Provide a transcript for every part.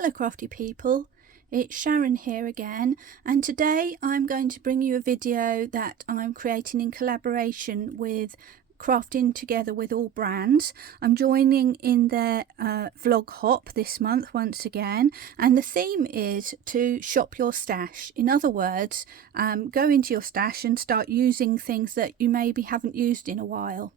Hello crafty people, it's Sharon here again, and today I'm going to bring you a video that I'm creating in collaboration with Crafting Together with All Brands. I'm joining in their vlog hop this month once again, and the theme is to shop your stash. In other words, go into your stash and start using things that you maybe haven't used in a while.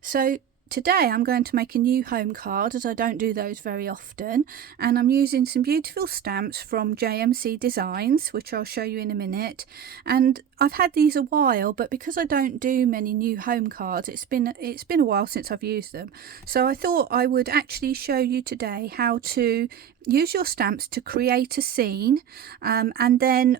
So today I'm going to make a new home card, as I don't do those very often, and I'm using some beautiful stamps from JMC Designs, which I'll show you in a minute. And I've had these a while, but because I don't do many new home cards, it's been a while since I've used them. So I thought I would actually show you today how to use your stamps to create a scene, and then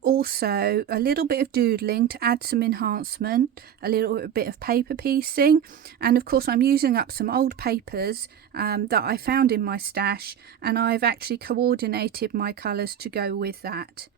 also a little bit of doodling to add some enhancement, a little bit of paper piecing, and of course I'm using up some old papers that I found in my stash, and I've actually coordinated my colours to go with that.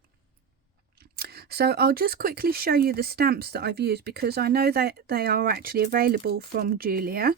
So I'll just quickly show you the stamps that I've used, because I know that they are actually available from Julia,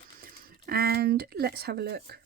and let's have a look.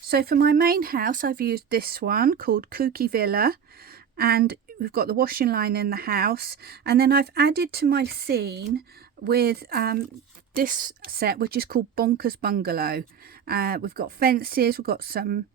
So for my main house I've used this one called Kooky Villa, and we've got the washing line in the house, and then I've added to my scene with this set which is called Bonkers Bungalow. We've got fences, we've got some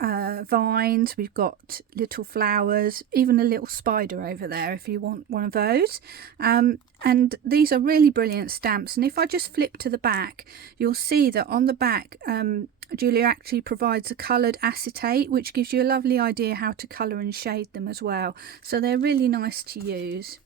vines, we've got little flowers, even a little spider over there if you want one of those. And these are really brilliant stamps, and if I just flip to the back, you'll see that on the back Julia actually provides a coloured acetate, which gives you a lovely idea how to colour and shade them as well. So they're really nice to use.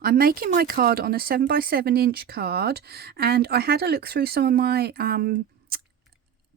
I'm making my card on a 7x7 inch card, and I had a look through some of my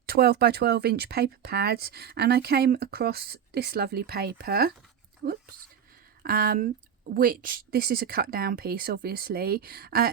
12x12 inch paper pads, and I came across this lovely paper. Whoops. Which, this is a cut down piece obviously,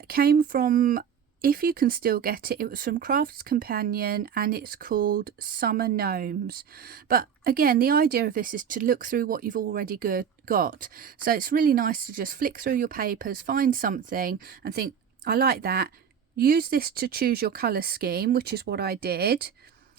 came from, if you can still get it, it was from Crafts Companion, and it's called Summer Gnomes. But again, the idea of this is to look through what you've already got. So it's really nice to just flick through your papers, find something and think, I like that. Use this to choose your colour scheme, which is what I did.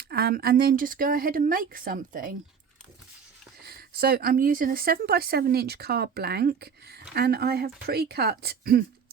And then just go ahead and make something. So I'm using a 7x7 inch card blank, and I have pre-cut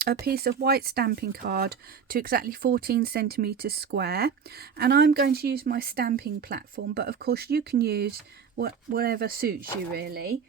a piece of white stamping card to exactly 14 centimeters square, and I'm going to use my stamping platform, but of course you can use whatever suits you really.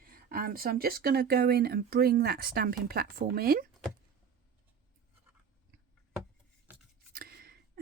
So I'm just going to go in and bring that stamping platform in,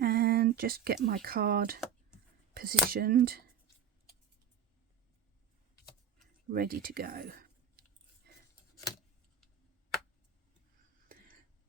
and just get my card positioned, ready to go.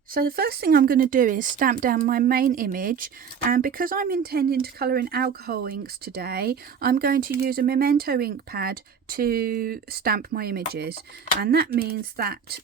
So the first thing I'm going to do is stamp down my main image, and because I'm intending to colour in alcohol inks today, I'm going to use a Memento ink pad to stamp my images, and that means that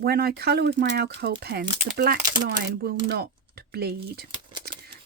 when I colour with my alcohol pens, the black line will not bleed.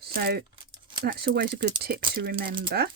So that's always a good tip to remember.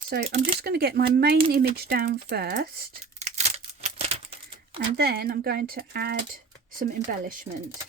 So I'm just going to get my main image down first, and then I'm going to add some embellishment.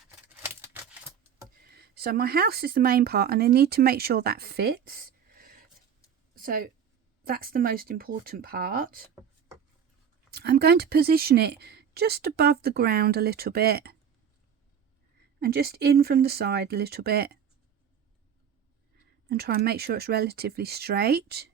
So my house is the main part, and I need to make sure that fits. So that's the most important part. I'm going to position it just above the ground a little bit, and just in from the side a little bit, and try and make sure it's relatively straight.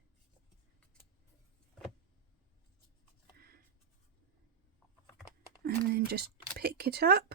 And then just pick it up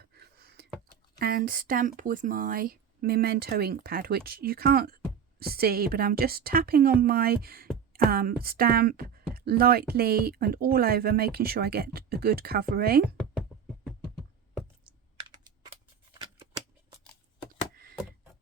and stamp with my Memento ink pad, which you can't see, but I'm just tapping on my stamp lightly and all over, making sure I get a good covering.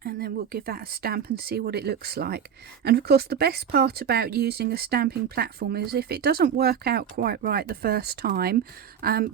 And then we'll give that a stamp and see what it looks like. And of course the best part about using a stamping platform is if it doesn't work out quite right the first time,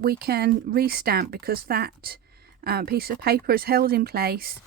we can restamp, because that piece of paper is held in place,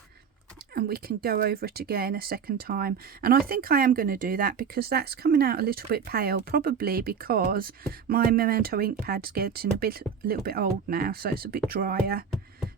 and we can go over it again a second time. And I think I am going to do that, because that's coming out a little bit pale, probably because my Memento ink pad's getting a little bit old now, so it's a bit drier.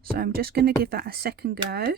So I'm just going to give that a second go.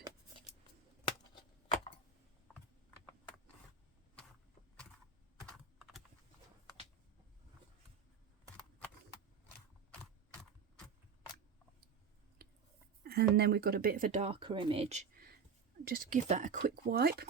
and then we've got a bit of a darker image. Just give that a quick wipe.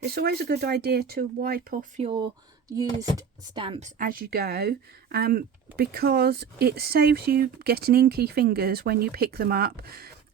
It's always a good idea to wipe off your used stamps as you go, because it saves you getting inky fingers when you pick them up,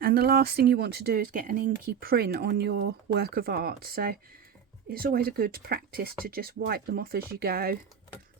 and the last thing you want to do is get an inky print on your work of art. So it's always a good practice to just wipe them off as you go,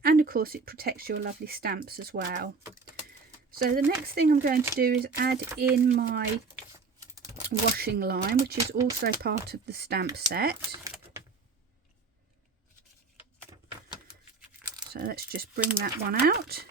and of course it protects your lovely stamps as well. So the next thing I'm going to do is add in my washing line, which is also part of the stamp set. So let's just bring that one out.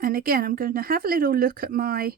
And again, I'm going to have a little look at my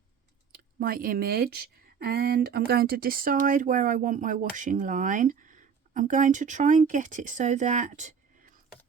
image, and I'm going to decide where I want my washing line. I'm going to try and get it so that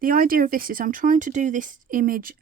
the idea of this is I'm trying to do this image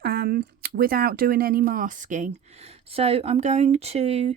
without doing any masking. So I'm going to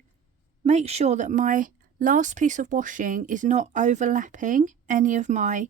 make sure that my last piece of washing is not overlapping any of my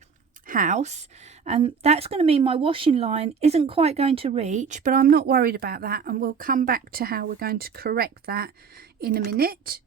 house, and that's going to mean my washing line isn't quite going to reach, but I'm not worried about that, and we'll come back to how we're going to correct that in a minute.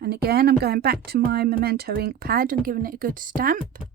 And again, I'm going back to my Memento ink pad and giving it a good stamp.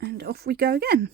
And off we go again.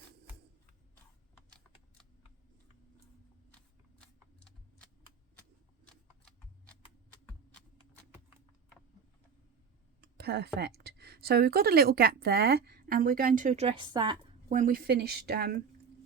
Perfect. So we've got a little gap there, and we're going to address that when we've finished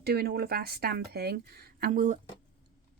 doing all of our stamping, and we'll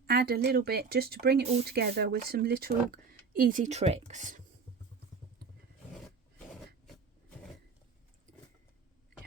add a little bit just to bring it all together with some little easy tricks.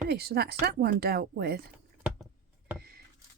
Okay, so that's that one dealt with.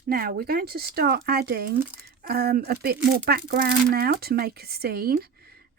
Now we're going to start adding a bit more background now to make a scene,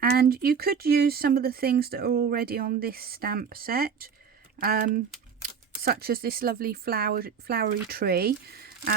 and you could use some of the things that are already on this stamp set, such as this lovely flowery tree,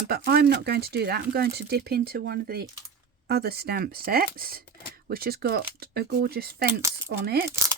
but I'm not going to do that. I'm going to dip into one of the other stamp sets, which has got a gorgeous fence on it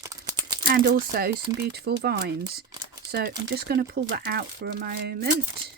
and also some beautiful vines. So I'm just going to pull that out for a moment.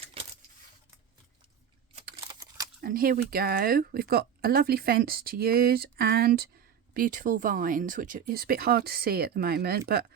And here we go. We've got a lovely fence to use and beautiful vines, which is a bit hard to see at the moment, but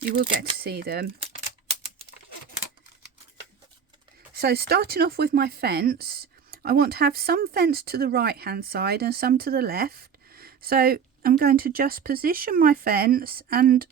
you will get to see them. So starting off with my fence, I want to have some fence to the right hand side and some to the left. So I'm going to just position my fence and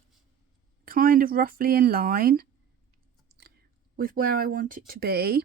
kind of roughly in line with where I want it to be.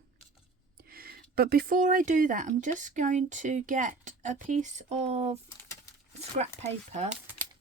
But before I do that, I'm just going to get a piece of scrap paper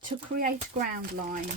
to create a ground line.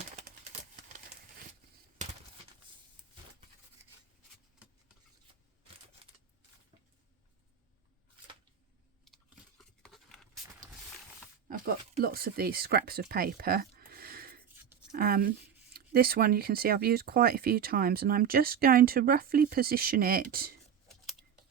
I've got lots of these scraps of paper. This one you can see I've used quite a few times, and I'm just going to roughly position it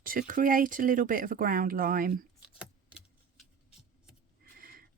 to create a little bit of a ground line.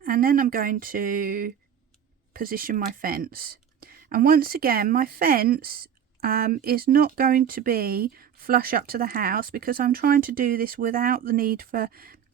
And then I'm going to position my fence. And once again, my fence is not going to be flush up to the house, because I'm trying to do this without the need for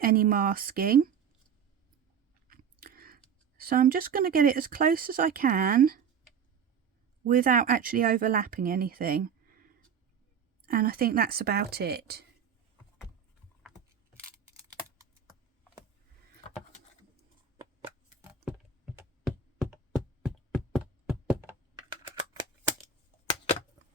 any masking. So I'm just going to get it as close as I can without actually overlapping anything. And I think that's about it.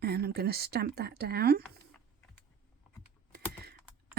And I'm going to stamp that down.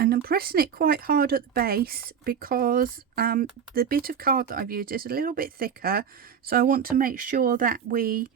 And I'm pressing it quite hard at the base because the bit of card that I've used is a little bit thicker, so I want to make sure that we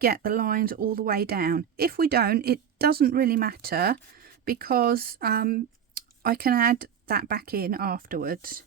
get the lines all the way down. If we don't, it doesn't really matter, because I can add that back in afterwards.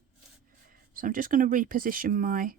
So I'm just going to reposition my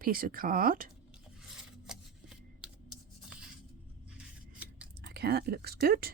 piece of card. Okay, that looks good.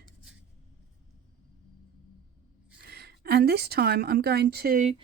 And this time I'm going to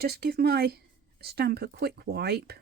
just give my stamp a quick wipe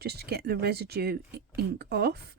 just to get the residue ink off,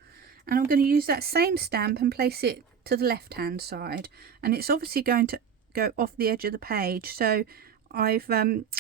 and I'm going to use that same stamp and place it to the left hand side, and it's obviously going to go off the edge of the page, so I've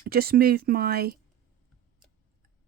just moved my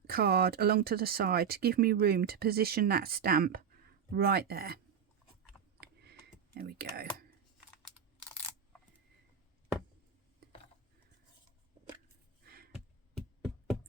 card along to the side to give me room to position that stamp right there. There we go.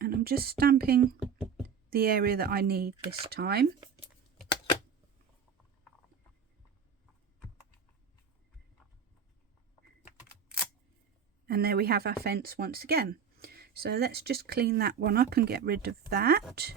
And I'm just stamping the area that I need this time. And there we have our fence once again. So let's just clean that one up and get rid of that.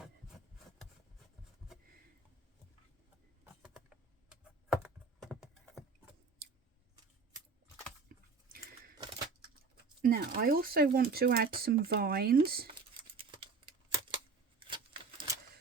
Now I also want to add some vines.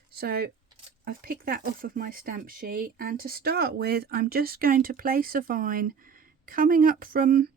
So I've picked that off of my stamp sheet, and to start with I'm just going to place a vine coming up from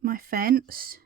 my fence,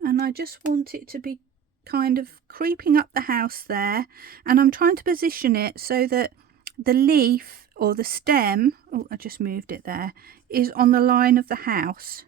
and I just want it to be kind of creeping up the house there, and I'm trying to position it so that the leaf or the stem, oh I just moved it there, is on the line of the house.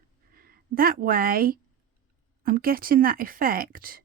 That way I'm getting that effect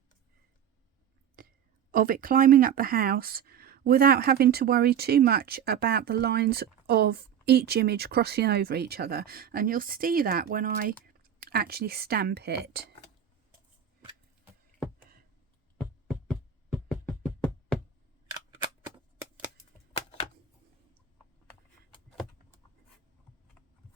of it climbing up the house without having to worry too much about the lines of each image crossing over each other, and you'll see that when I actually stamp it.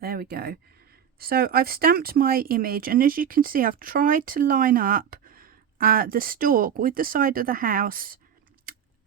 There we go. So I've stamped my image, and as you can see I've tried to line up the stalk with the side of the house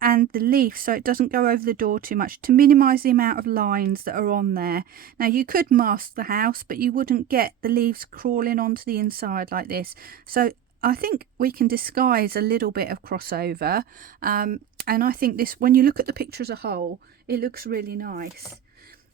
and the leaf so it doesn't go over the door too much, to minimize the amount of lines that are on there. Now you could mask the house, but you wouldn't get the leaves crawling onto the inside like this. So I think we can disguise a little bit of crossover, and I think this, when you look at the picture as a whole, it looks really nice.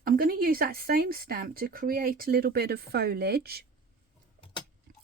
I'm going to use that same stamp to create a little bit of foliage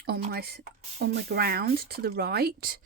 on the ground to the right.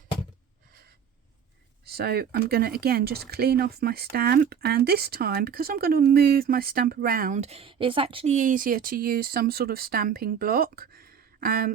So I'm going to again just clean off my stamp, and this time, because I'm going to move my stamp around, it's actually easier to use some sort of stamping block.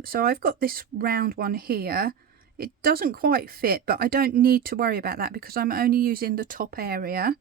So I've got this round one here. It doesn't quite fit, but I don't need to worry about that because I'm only using the top area.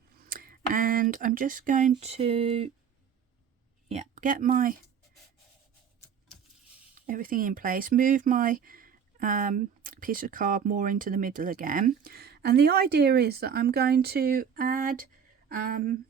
And I'm just going to get my everything in place, move my piece of card more into the middle again, and the idea is that I'm going to add some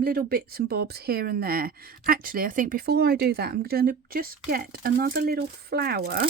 little bits and bobs here and there. Actually, I think before I do that, I'm going to just get another little flower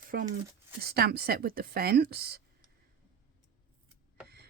from the stamp set with the fence,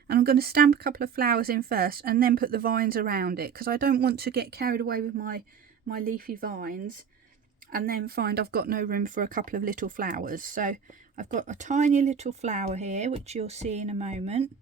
and I'm going to stamp a couple of flowers in first and then put the vines around it, because I don't want to get carried away with my leafy vines and then find I've got no room for a couple of little flowers. So I've got a tiny little flower here, which you'll see in a moment,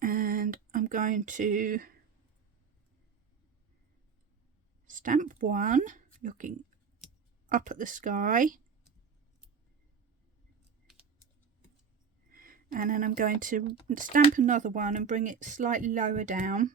and I'm going to stamp one looking up at the sky, and then I'm going to stamp another one and bring it slightly lower down,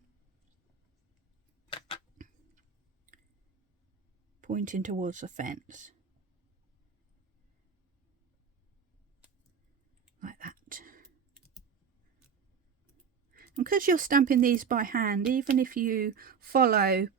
pointing towards the fence, like that. And because you're stamping these by hand, even if you follow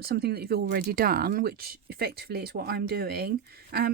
something that you've already done, which effectively is what I'm doing,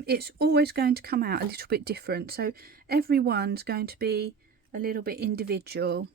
it's always going to come out a little bit different. So everyone's going to be a little bit individual.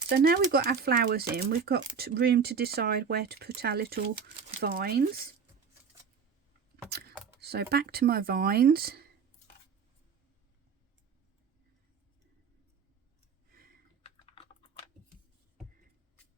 So now we've got our flowers in, we've got room to decide where to put our little vines. So back to my vines.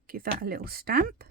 Give that a little stamp.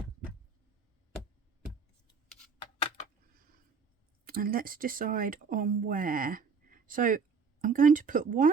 And let's decide on where. So I'm going to put one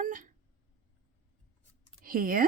here.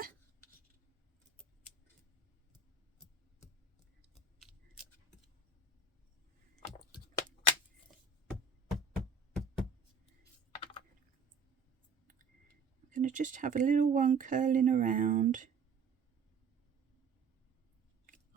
I'm going to just have a little one curling around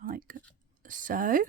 like so.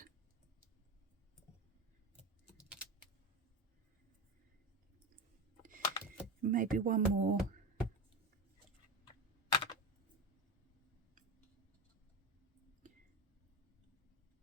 Maybe one more.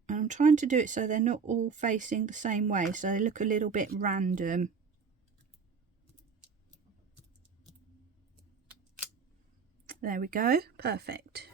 And I'm trying to do it so they're not all facing the same way, so they look a little bit random. There we go, perfect.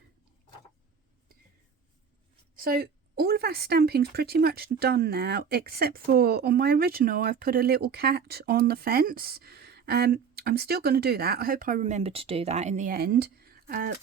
So all of our stamping's pretty much done now, except for on my original I've put a little cat on the fence. I'm still going to do that. I hope I remember to do that in the end.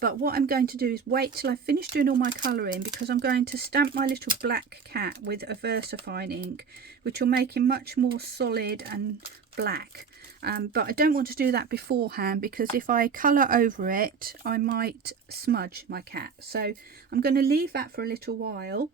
But what I'm going to do is wait till I finish doing all my colouring, because I'm going to stamp my little black cat with a VersaFine ink, which will make him much more solid and black. But I don't want to do that beforehand, because if I colour over it I might smudge my cat. So I'm going to leave that for a little while,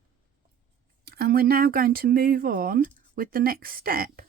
and we're now going to move on with the next step.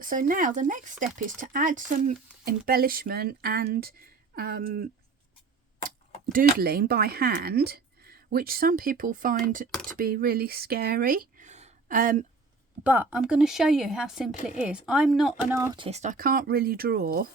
So now the next step is to add some embellishment and doodling by hand, which some people find to be really scary. But I'm going to show you how simple it is. I'm not an artist, I can't really draw,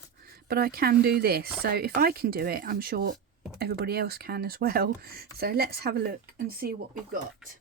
but I can do this. So if I can do it, I'm sure everybody else can as well. So let's have a look and see what we've got.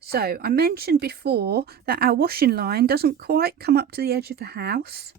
So I mentioned before that our washing line doesn't quite come up to the edge of the house.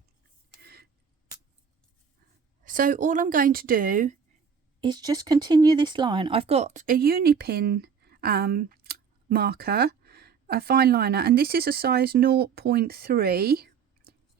So all I'm going to do is just continue this line. I've got a uni pin marker, a fine liner, and this is a size 0.3.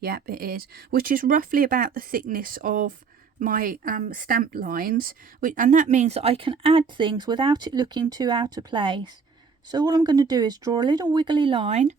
Yep, it is, which is roughly about the thickness of my stamp lines, and that means that I can add things without it looking too out of place. So all I'm going to do is draw a little wiggly line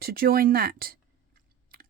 to join that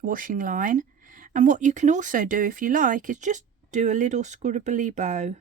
washing line, and what you can also do if you like is just do a little scribbly bow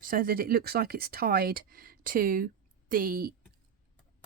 so that it looks like it's tied to the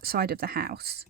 side of the house.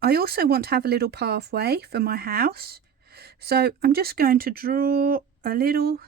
I also want to have a little pathway for my house, so I'm just going to draw a little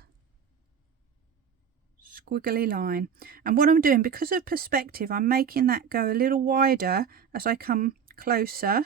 squiggly line, and what I'm doing, because of perspective, I'm making that go a little wider as I come closer,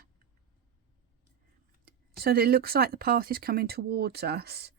so that it looks like the path is coming towards us.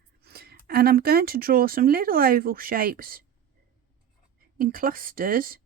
And I'm going to draw some little oval shapes in clusters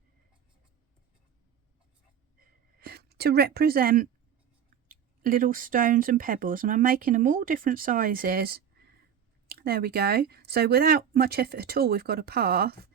to represent little stones and pebbles, and I'm making them all different sizes. There we go. So without much effort at all, we've got a path.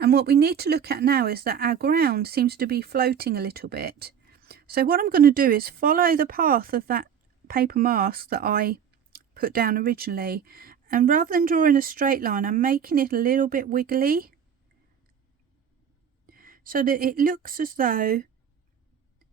And what we need to look at now is that our ground seems to be floating a little bit. So what I'm going to do is follow the path of that paper mask that I put down originally, and rather than drawing a straight line, I'm making it a little bit wiggly so that it looks as though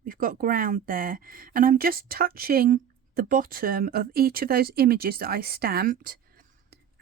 we've got ground there. And I'm just touching the bottom of each of those images that I stamped,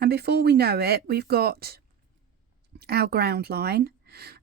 and before we know it, we've got our ground line.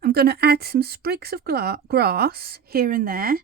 I'm going to add some sprigs of grass here and there,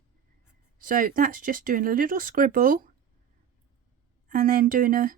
so that's just doing a little scribble and then doing a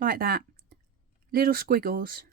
like that, little squiggles.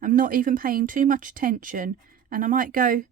I'm not even paying too much attention, and I might go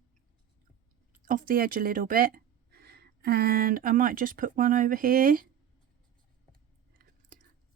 off the edge a little bit, and I might just put one over here.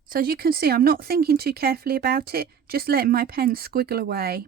So as you can see, I'm not thinking too carefully about it, just letting my pen squiggle away.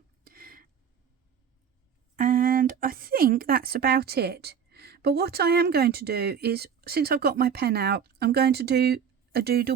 And I think that's about it. But what I am going to do is, since I've got my pen out, I'm going to do a doodle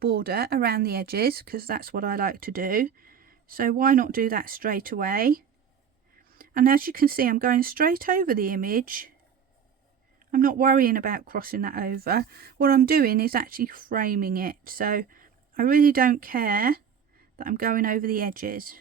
border around the edges, because that's what I like to do. So why not do that straight away? And as you can see, I'm going straight over the image. I'm not worrying about crossing that over. What I'm doing is actually framing it, so I really don't care that I'm going over the edges.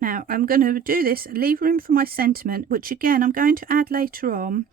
Now I'm going to do this, leave room for my sentiment, which again I'm going to add later on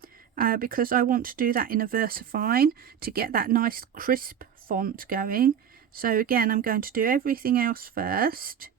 because I want to do that in a VersaFine to get that nice crisp font going. So again, I'm going to do everything else first.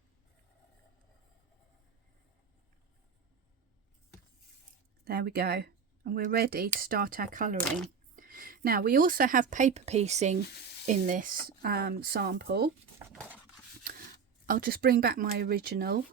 There we go, and we're ready to start our colouring. Now we also have paper piecing in this sample. I'll just bring back my original.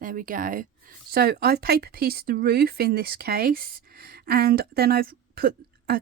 There we go. So I've paper pieced the roof in this case, and then I've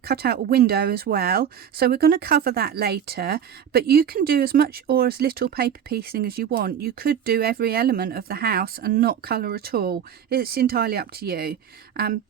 cut out a window as well. So we're going to cover that later, but you can do as much or as little paper piecing as you want. You could do every element of the house and not colour at all. It's entirely up to you.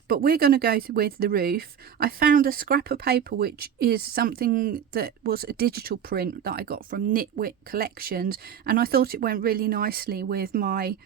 But we're going to go with the roof. I found a scrap of paper which is something that was a digital print that I got from Knitwit Collections, and I thought it went really nicely with my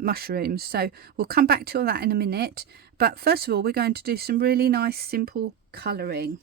mushrooms. So we'll come back to that in a minute, but first of all we're going to do some really nice simple colouring.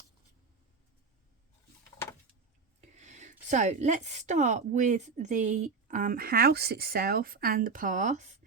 So let's start with the house itself and the path,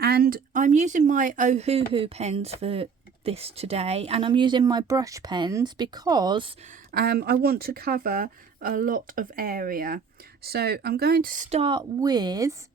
and I'm using my Ohuhu pens for this today, and I'm using my brush pens because I want to cover a lot of area. So I'm going to start with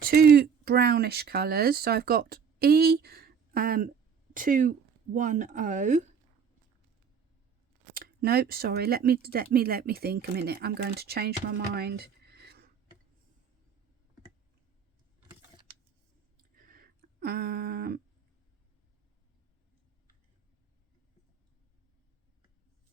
two brownish colours. So I've got E210. No, sorry, let me think a minute. I'm going to change my mind.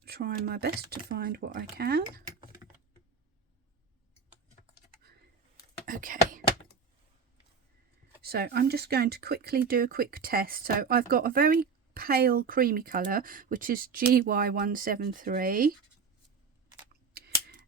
Trying my best to find what I can. Okay. So I'm just going to quickly do a quick test. So I've got a very pale creamy colour, which is GY173,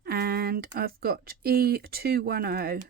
and I've got E210.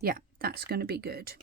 Yeah, that's going to be good.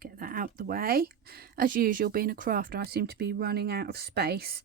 Get that out the way. As usual, being a crafter, I seem to be running out of space,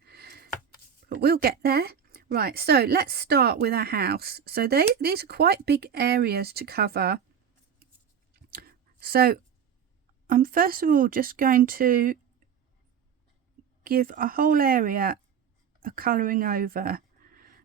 but we'll get there. Right, so let's start with our house. So these are quite big areas to cover. So I'm first of all just going to give a whole area a colouring over.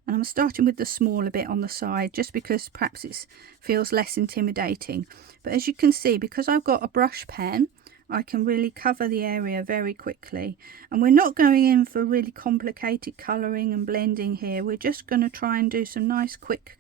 And I'm starting with the smaller bit on the side just because perhaps it feels less intimidating. But as you can see, because I've got a brush pen, I can really cover the area very quickly. And we're not going in for really complicated colouring and blending here. We're just going to try and do some nice quick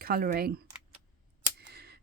colouring.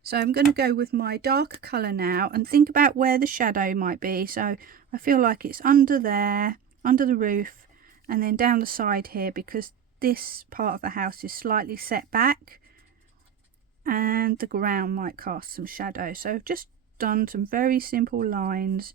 So I'm going to go with my darker colour now and think about where the shadow might be. So I feel like it's under there, under the roof, and then down the side here, because this part of the house is slightly set back and the ground might cast some shadow. So I've just done some very simple lines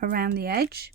around the edge,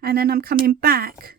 and then I'm coming back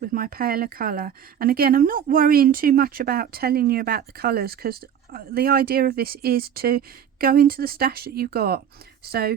with my paler colour. And again, I'm not worrying too much about telling you about the colours, because the idea of this is to go into the stash that you've got. So,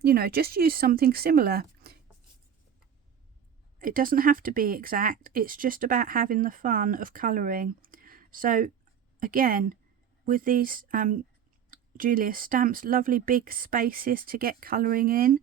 you know, just use something similar. It doesn't have to be exact, it's just about having the fun of colouring. So again, with these Julius stamps, lovely big spaces to get colouring in.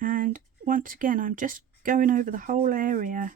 And once again, I'm just going over the whole area.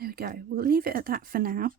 There we go. We'll leave it at that for now,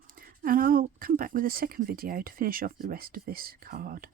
and I'll come back with a second video to finish off the rest of this card.